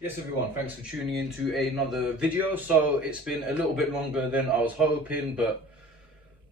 Yes everyone, thanks for tuning in to another video. So it's been a little bit longer than I was hoping, but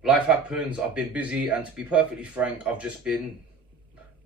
life happens. I've been busy, and to be perfectly frank, I've just been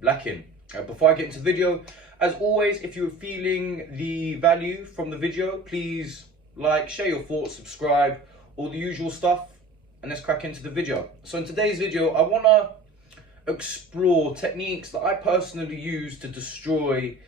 lacking. Before I get into the video, as always, if you're feeling the value from the video, please like, share your thoughts, subscribe, all the usual stuff, and let's crack into the video. So in today's video, I want to explore techniques that I personally use to destroy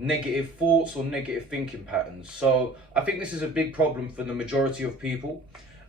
negative thoughts or negative thinking patterns. So I think this is a big problem for the majority of people,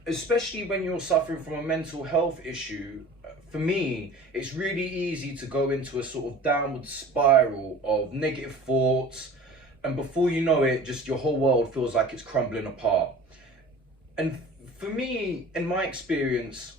especially when you're suffering from a mental health issue. For me, it's really easy to go into a sort of downward spiral of negative thoughts, and before you know it, just your whole world feels like it's crumbling apart. And for me, in my experience,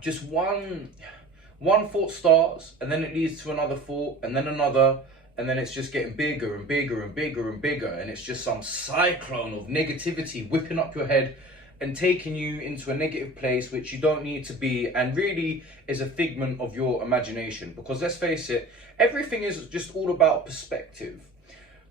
just one thought starts, and then it leads to another thought, and then another, and then it's just getting bigger and bigger and bigger and bigger, and it's just some cyclone of negativity whipping up your head and taking you into a negative place which you don't need to be, and really is a figment of your imagination. Because let's face it, everything is just all about perspective.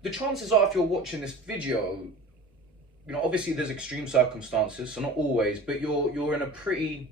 The chances are, if you're watching this video, obviously there's extreme circumstances, so not always, but you're in a pretty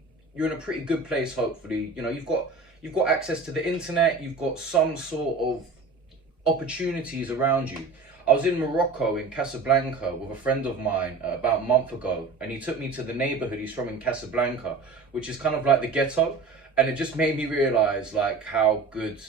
good place, hopefully. You've got access to the internet, you've got some sort of opportunities around you. I was in Morocco, in Casablanca, with a friend of mine about a month ago, and he took me to the neighborhood he's from in Casablanca, which is kind of like the ghetto, and it just made me realize like how good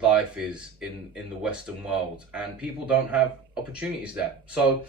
life is in the Western world, and people don't have opportunities there. So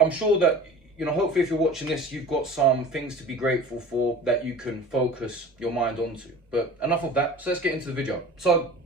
I'm sure that, hopefully if you're watching this, you've got some things to be grateful for that you can focus your mind onto. But enough of that, so let's get into the video. So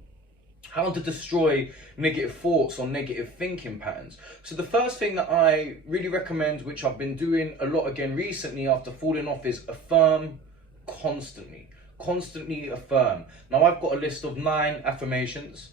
how to destroy negative thoughts or negative thinking patterns. So the first thing that I really recommend, which I've been doing a lot again recently after falling off, is affirm constantly. Constantly affirm. Now I've got a list of 9 affirmations.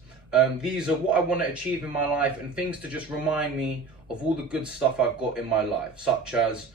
These are what I want to achieve in my life and things to just remind me of all the good stuff I've got in my life, such as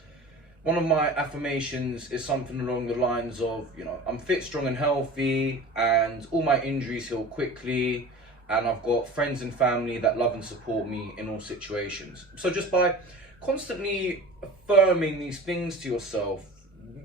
one of my affirmations is something along the lines of, I'm fit, strong and healthy, and all my injuries heal quickly, and I've got friends and family that love and support me in all situations. So just by constantly affirming these things to yourself,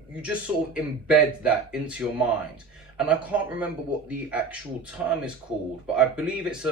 you just sort of embed that into your mind. And I can't remember what the actual term is called, but I believe it's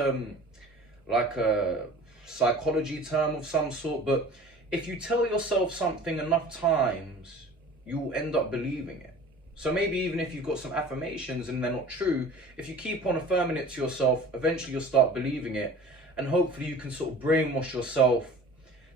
like a psychology term of some sort. But if you tell yourself something enough times, you'll end up believing it. So maybe even if you've got some affirmations and they're not true, if you keep on affirming it to yourself, eventually you'll start believing it. And hopefully you can sort of brainwash yourself,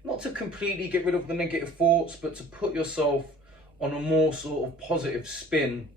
not to completely get rid of the negative thoughts, but to put yourself on a more sort of positive spin,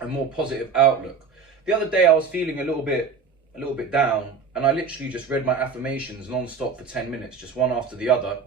a more positive outlook. The other day I was feeling a little bit down, and I literally just read my affirmations non-stop for 10 minutes, just one after the other.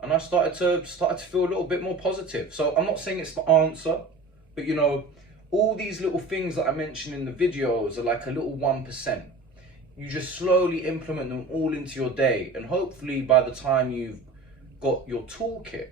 And I started to feel a little bit more positive. So I'm not saying it's the answer, but all these little things that I mentioned in the videos are like a little 1%. You just slowly implement them all into your day, and hopefully by the time you've got your toolkit,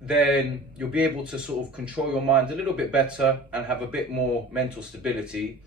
then you'll be able to sort of control your mind a little bit better and have a bit more mental stability,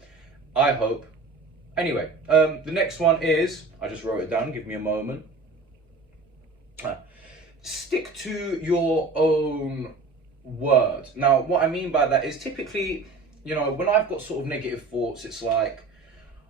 I hope. Anyway, the next one is, I just wrote it down, give me a moment. Stick to your own word. Now, what I mean by that is typically, when I've got sort of negative thoughts, it's like,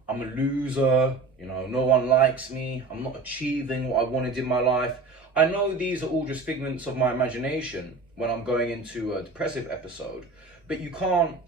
I'm a loser, no one likes me, I'm not achieving what I wanted in my life. I know these are all just figments of my imagination when I'm going into a depressive episode, but you can't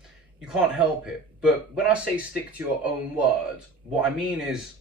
help it. But when I say stick to your own word, what I mean is,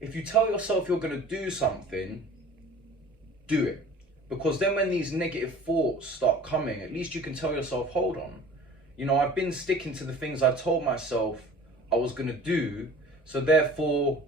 if you tell yourself you're going to do something, do it. Because then when these negative thoughts start coming, at least you can tell yourself, hold on, I've been sticking to the things I told myself I was going to do, so therefore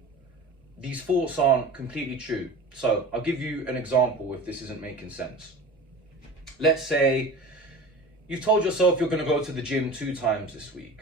these thoughts aren't completely true. So I'll give you an example if this isn't making sense. Let's say you've told yourself you're going to go to the gym 2 times this week,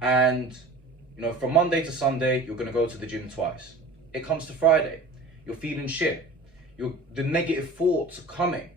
and from Monday to Sunday you're going to go to the gym twice. It comes to Friday, you're feeling shit. The negative thoughts are coming,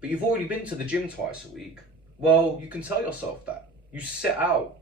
but you've already been to the gym twice a week. Well, you can tell yourself that. You set out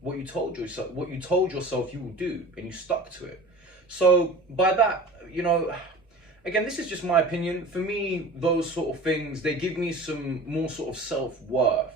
what you told yourself you will do, and you stuck to it. So by that, Again, this is just my opinion. For me, those sort of things, they give me some more sort of self-worth.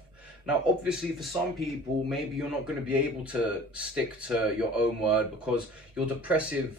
Now, obviously, for some people, maybe you're not going to be able to stick to your own word because your depressive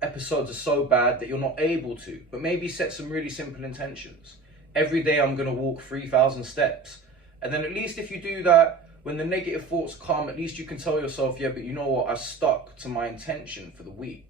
episodes are so bad that you're not able to. But maybe set some really simple intentions. Every day I'm going to walk 3,000 steps. And then at least if you do that, when the negative thoughts come, at least you can tell yourself, yeah, but you know what? I stuck to my intention for the week.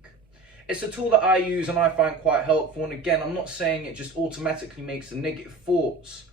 It's a tool that I use and I find quite helpful. And again, I'm not saying it just automatically makes the negative thoughts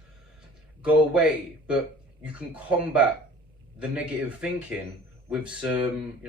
go away, but you can combat the negative thinking with some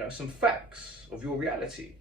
facts of your reality.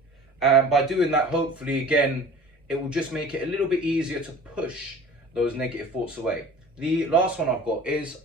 And by doing that, hopefully, again, it will just make it a little bit easier to push those negative thoughts away. The last one I've got is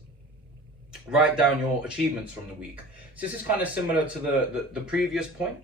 write down your achievements from the week. So this is kind of similar to the previous point.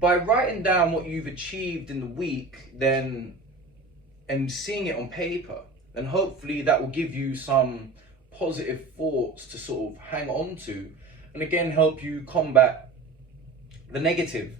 By writing down what you've achieved in the week, then, and seeing it on paper, then hopefully that will give you some positive thoughts to sort of hang on to, and again help you combat the negative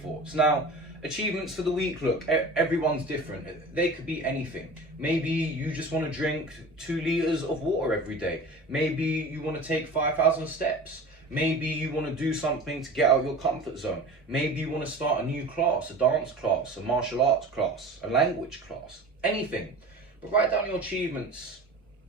thoughts. Now, achievements for the week, look, everyone's different. They could be anything. Maybe you just want to drink 2 liters of water every day. Maybe you want to take 5,000 steps. Maybe you want to do something to get out of your comfort zone. Maybe you want to start a new class, a dance class, a martial arts class, a language class, anything. But write down your achievements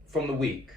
from the week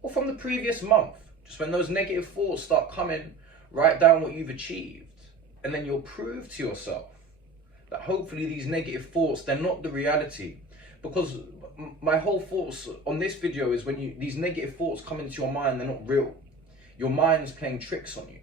or from the previous month. Just when those negative thoughts start coming, write down what you've achieved. And then you'll prove to yourself that hopefully these negative thoughts, they're not the reality. Because my whole thoughts on this video is when these negative thoughts come into your mind, they're not real. Your mind's playing tricks on you.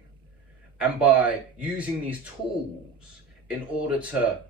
And by using these tools in order to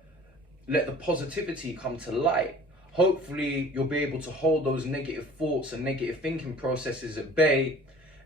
let the positivity come to light, hopefully you'll be able to hold those negative thoughts and negative thinking processes at bay,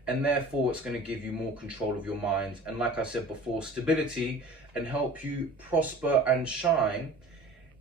and therefore it's going to give you more control of your mind. And like I said before, stability, and help you prosper and shine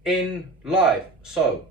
in life. So,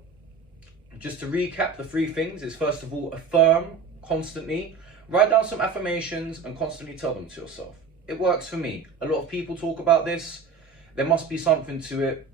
just to recap, the 3 things is, first of all, affirm constantly. Write down some affirmations and constantly tell them to yourself. It works for me. A lot of people talk about this. There must be something to it.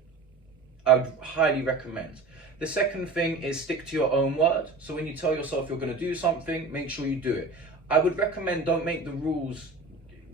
I would highly recommend. The second thing is stick to your own word. So when you tell yourself you're going to do something, make sure you do it. I would recommend don't make the rules,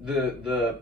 the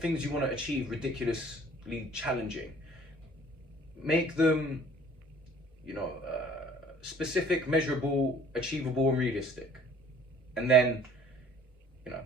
things you want to achieve, ridiculously challenging. Make them, specific, measurable, achievable, and realistic. And then,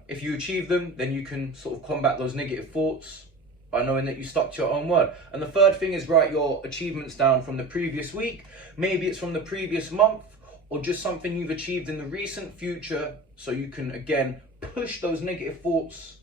if you achieve them, then you can sort of combat those negative thoughts by knowing that you stuck to your own word. And the third thing is write your achievements down from the previous week. Maybe it's from the previous month, or just something you've achieved in the recent future, so you can, again, push those negative thoughts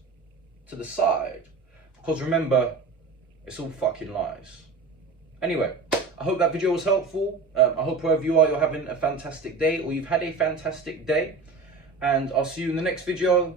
to the side. Because remember, it's all fucking lies. Anyway, I hope that video was helpful. I hope wherever you are, you're having a fantastic day, or you've had a fantastic day. And I'll see you in the next video.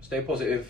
Stay positive.